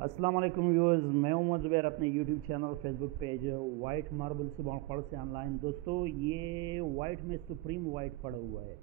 अस्सलाम वालेकुम व्यूअर्स, मैं हूं ज़ुबैर अपने YouTube channel Facebook page white marble से खड़ से ऑनलाइन। दोस्तों, ये वाइट में सुप्रीम वाइट पड़ा हुआ है।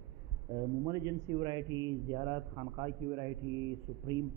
मोमन एजेंसी वैरायटी, ज़ियारत खानका की वैरायटी सुप्रीम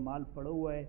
माल पड़ा हुआ है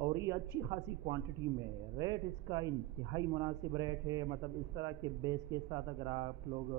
और ये अच्छी खासी क्वांटिटी में है। रेट इसका इंतहाई मुनासिब रेट है। मतलब इस तरह के बेस के साथ अगर आप लोग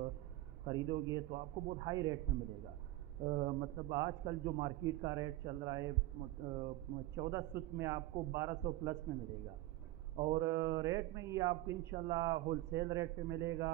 ख़रीदोगे तो आपको बहुत हाई रेट में मिलेगा। मतलब आजकल जो मार्केट का रेट चल रहा है 1400 में आपको 1200 प्लस में मिलेगा और रेट में ये आपको इंशाल्लाह होलसेल रेट पे मिलेगा।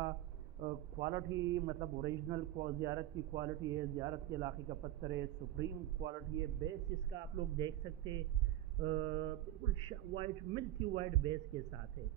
क्वालिटी मतलब ओरिजिनल ज़ियारत की क्वालिटी है, ज़ियारत के इलाके का पत्थर है, सुप्रीम क्वालिटी है। बेस इसका आप लोग देख सकते हैं, बिल्कुल वाइट मिल्की वाइट बेस के साथ है।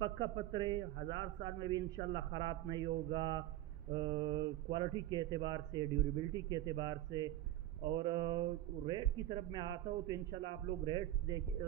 पक्का पत्थर है, 1000 साल में भी इंशाल्लाह ख़राब नहीं होगा। क्वालिटी के एतबार से, ड्यूरेबिलिटी के एतबार से। और रेट की तरफ मैं आता हूँ तो इंशाल्लाह आप लोग रेट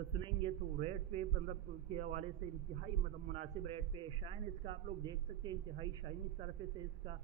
सुनेंगे तो रेट पे मतलब के हवाले से इंतहाई मतलब मुनासिब रेट पे। शाइन इसका आप लोग देख सकते हैं, इंतहाई शाइनी सरफेस है इसका।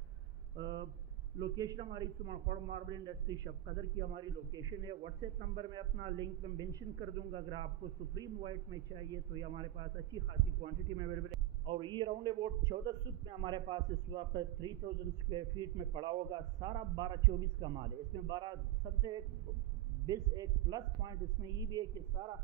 लोकेशन हमारी सुमनखोर मार्बल इंडस्ट्री शबकदर की हमारी लोकेशन है। व्हाट्सएप नंबर में अपना लिंक में मेंशन कर दूंगा। अगर आपको सुप्रीम वाइट में चाहिए तो ये हमारे पास अच्छी खासी क्वांटिटी में अवेलेबल है और ये राउंड अबाउट 1400 में हमारे पास इस वक्त 3000 स्क्वायर फीट में पड़ा होगा। सारा 12-24 का माल है। इसमें 12 सबसे एक प्लस पॉइंट इसमें ये भी है कि सारा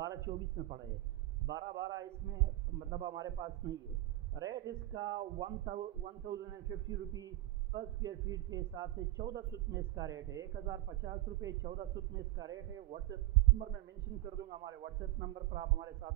12-24 में पड़ा है। 12-12 इसमें मतलब हमारे पास नहीं है। रेट इसका 1050 रुपीज़ पर स्क्वायर फीट के हिसाब से 1400 में इसका रेट है। 1050 रुपये 1400 में इसका रेट है। व्हाट्सएप नंबर में मेंशन कर दूंगा। हमारे व्हाट्सएप नंबर पर आप हमारे साथ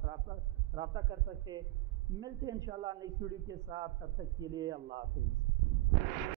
रब्ता कर सकते हैं। मिलते हैं इंशाल्लाह नेक्स्ट वीडियो के साथ। तब तक के लिए अल्लाह हाफिज़।